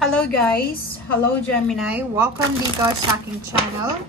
Hello guys! Hello Gemini! Welcome dito sa aking channel.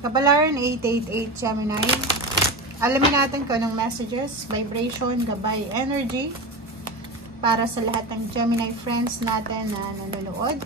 Kabalaran 888 Gemini. Alamin natin kung anong messages, vibration, gabay, energy para sa lahat ng Gemini friends natin na nanonood.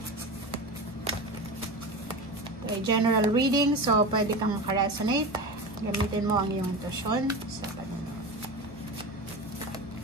Okay, general reading, so pwede kang makaresonate. Gamitin mo ang iyong intuition sa panonood.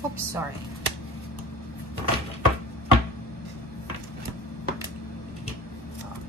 Oops, sorry.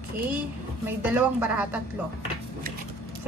Okay, may dalawang baraha, tatlo.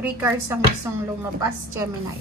3 cards ang gustong lumabas, Gemini.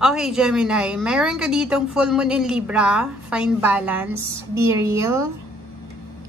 Okay, Gemini, mayroon ka ditong full moon in Libra, find balance, be real,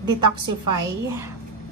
detoxify.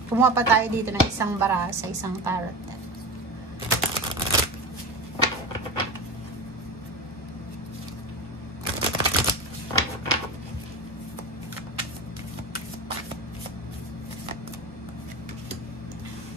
Kumuha pa tayo dito ng isang baraha sa isang tarot deck.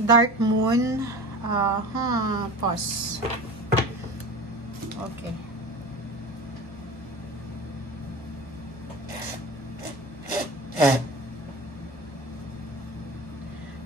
Dark Moon, pause. Okay.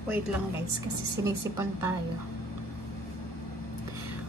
Wait lang guys, kasi sinisipon tayo.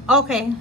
Okay.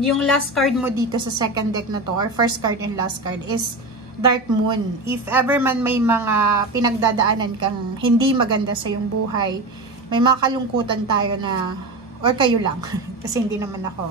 Yung last card mo dito sa second deck na to, or first card and last card is Dark Moon. If ever man may mga pinagdadaanan kang hindi maganda sa iyong buhay, may mga kalungkutan tayo na, or kayo lang, kasi hindi naman ako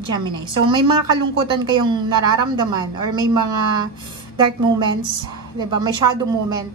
Gemini. So, may mga kalungkutan kayong nararamdaman, or may mga dark moments, diba? May shadow moment,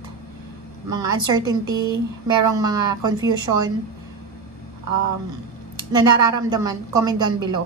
mga uncertainty, merong mga confusion, na nararamdaman, comment down below.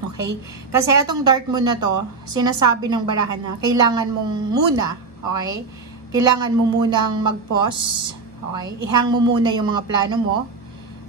Okay? Kasi itong dark moon na to, sinasabi ng barahan na, kailangan mong muna, okay? Kailangan mo munang mag-pause. Okay, ihang mo muna yung mga plano mo,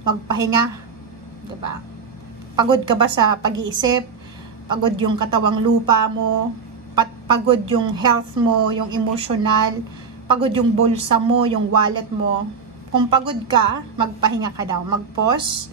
magpahinga, 'di ba? Pagod ka ba sa pag-iisip? Pagod yung katawang lupa mo, pagod yung health mo, yung emotional, pagod yung bulsa mo, yung wallet mo. Kung pagod ka, magpahinga ka daw, mag-pause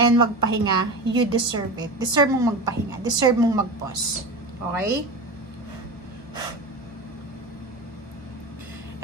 and magpahinga. You deserve it. Deserve mong magpahinga, deserve mong mag-pause. Okay?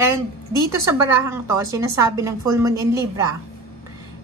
And dito sa barahang to, sinasabi ng full moon in Libra.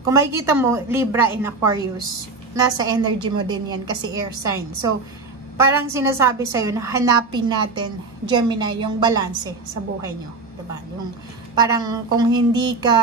Kung makikita mo, Libra in Aquarius, nasa energy mo din yan kasi air sign. So, parang sinasabi sa'yo na hanapin natin, Gemini, yung balanse sa buhay nyo. Diba? Yung, parang kung hindi ka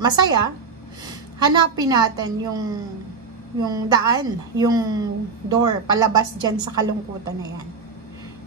masaya, hanapin natin yung daan, yung door, palabas dyan sa kalungkutan na yan.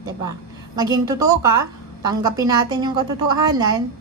Diba? Maging totoo ka, tanggapin natin yung katotohanan,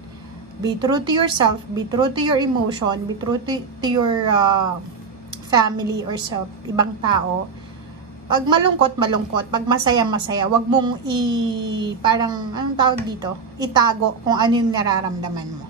be true to yourself, be true to your emotion, be true to your family or sa ibang tao. Pag malungkot, malungkot. Pag masaya, masaya. Wag mong parang, anong tawag dito? Itago kung ano yung nararamdaman mo.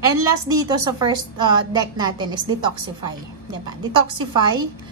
And last dito sa first deck natin is Detoxify. Diba? Detoxify,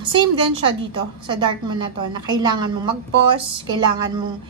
same din siya dito sa dark moon na to, na kailangan mong mag-pause, kailangan mong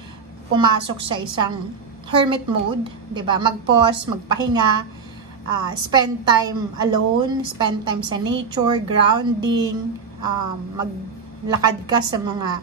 pumasok sa isang hermit mode, 'di ba? Mag-pause, magpahinga, spend time alone, spend time sa nature, grounding, maglakad ka sa mga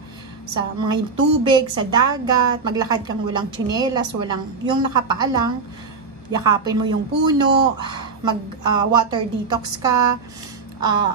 tubig, sa dagat, maglakad kang walang tsinelas, walang yung nakapaalang, yakapin mo yung puno, water detox ka.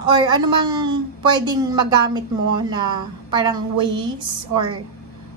Or anumang pwedeng magamit mo na parang ways or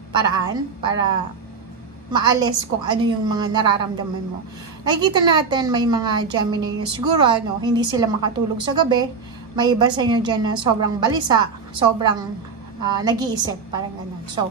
paraan para maalis kung ano yung mga nararamdaman mo. Nakikita natin may mga Gemini siguro hindi sila makatulog sa gabi. May iba sa inyo dyan na sobrang balisa, sobrang nag-iisip, parang ganun. So,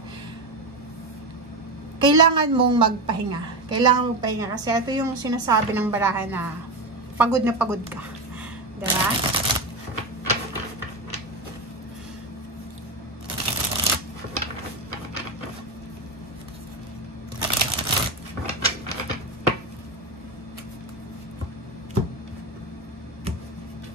kailangan mong magpahinga. Kailangan mong pahinga kasi ito yung sinasabi ng barahan na pagod ka. Diba?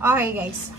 Okay guys.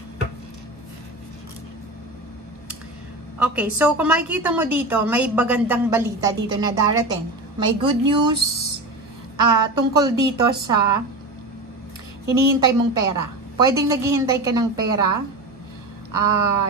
Okay, so kung makikita mo dito, may magandang balita dito na darating. May good news tungkol dito sa hinihintay mong pera. pwedeng naghihintay ka ng pera.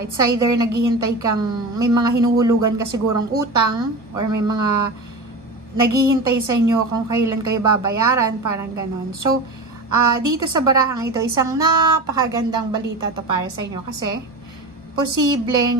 It's either naghihintay kang, may mga hinuhulugan ka sigurong utang, or may mga naghihintay sa inyo kung kailan kayo babayaran, parang ganon. So, dito sa barahang ito, isang napakagandang balita to para sa inyo kasi posibleng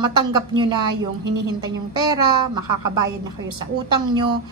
matanggap nyo na yung hinihintay nyong pera, makakabayad na kayo sa utang nyo,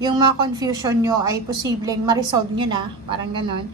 yung mga confusion nyo ay posibleng ma-resolve nyo na, parang ganon.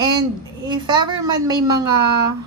And if ever man may mga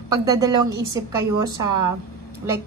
pagdadalawang isip kayo sa like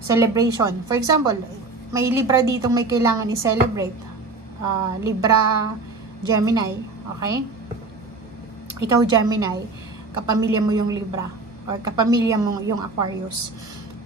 celebration. For example, may Libra dito may kailangan i-celebrate. Libra, Gemini, okay? Ikaw Gemini, kapamilya mo yung Libra or kapamilya mo yung Aquarius.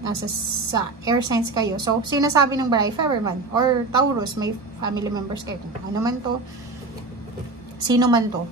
Nasa sa air signs kayo. So, sinasabi ng baray, if ever man, or Taurus, may family members kayo. Ano man to, sino man to.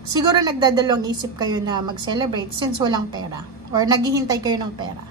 Siguro nagdadalawang isip kayo na mag-celebrate since walang pera. Or naghihintay kayo ng pera.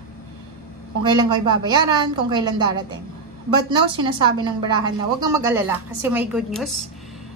Kung kailan kayo babayaran, kung kailan darating. But now, sinasabi ng barahan na huwag kang mag-alala kasi may good news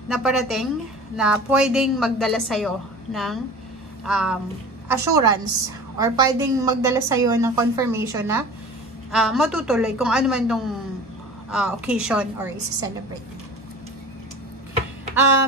na parating na pwedeng magdala sa'yo ng assurance or pwedeng magdala sa'yo ng confirmation na matutuloy kung ano man tong occasion or isi-celebrate.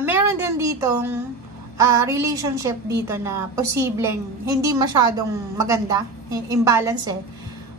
Meron din ditong relationship dito na posibleng hindi masyadong maganda, imbalance eh.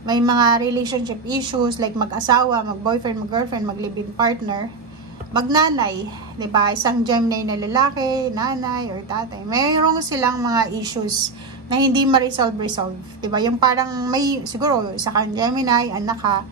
May mga relationship issues like mag-asawa, mag-boyfriend, mag-girlfriend, mag-live-in partner, magnanay, 'di ba? Isang Gemini na lalaki, nanay or tatay. Mayroong silang mga issues na hindi ma-resolve, 'di ba? Yung parang may siguro isa kang Gemini, anak ka,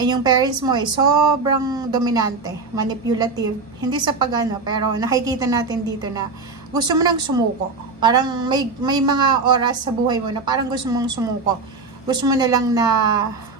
yung parents mo ay sobrang dominante, manipulative, hindi sa pagano, pero nakikita natin dito na gusto mo nang sumuko. Parang may mga oras sa buhay mo na parang gusto mong sumuko. Gusto mo na lang na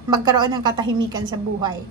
magkaroon ng katahimikan sa buhay.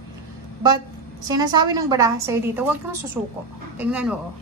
But, sinasabi ng baraha sa'yo dito, huwag kang susuko. Tingnan mo, oh.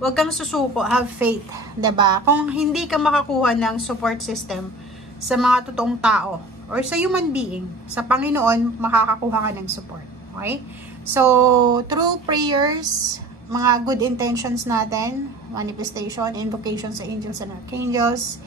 Huwag kang susuko, have faith. Diba? Kung hindi ka makakuha ng support system sa mga totoong tao, or sa human being, sa Panginoon, makakakuha ka ng support. Okay? So, through prayers, mga good intentions natin, manifestation, invocation sa angels and archangels,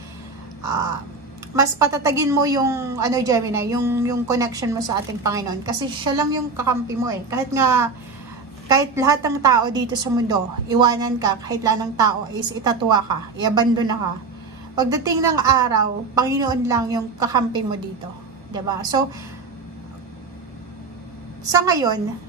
mas patatagin mo yung Gemini, yung connection mo sa ating Panginoon kasi siya lang yung kakampi mo eh. Kahit lahat ng tao dito sa mundo, iwanan ka, kahit lahat ng tao is itatwa ka, iabandona ka. Pagdating ng araw, Panginoon lang yung kakampi mo dito, 'di ba? So sa ngayon,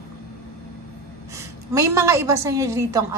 may mga iba sa inyo ditong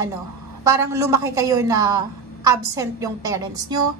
parang lumaki kayo na absent yung parents nyo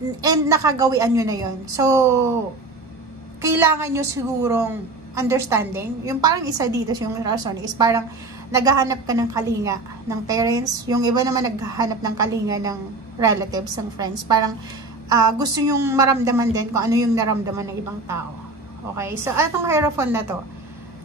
and nakagawian nyo na yun. So, kailangan nyo sigurong understanding. Yung parang isa dito, yung rason is parang naghahanap ka ng kalinga ng parents. Yung iba naman naghahanap ng kalinga ng relatives, ng friends. Parang gusto nyong maramdaman din kung ano yung naramdaman ng ibang tao. Okay? So, atong Hierophant na to,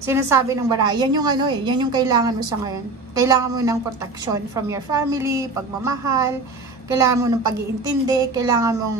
sinasabi ng baraha, yan yung yan yung kailangan mo sa ngayon. Kailangan mo ng protection from your family, pagmamahal, kailangan mo ng pag-iintindi, kailangan mong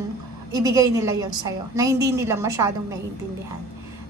ibigay nila yon sa'yo, na hindi nila masyadong naiintindihan.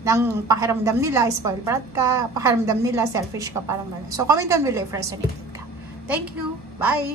Nang pakiramdam nila, spoiled brat ka, pakiramdam nila, selfish ka, parang gano'n. So, comment down below if resonated ka. Thank you. Bye!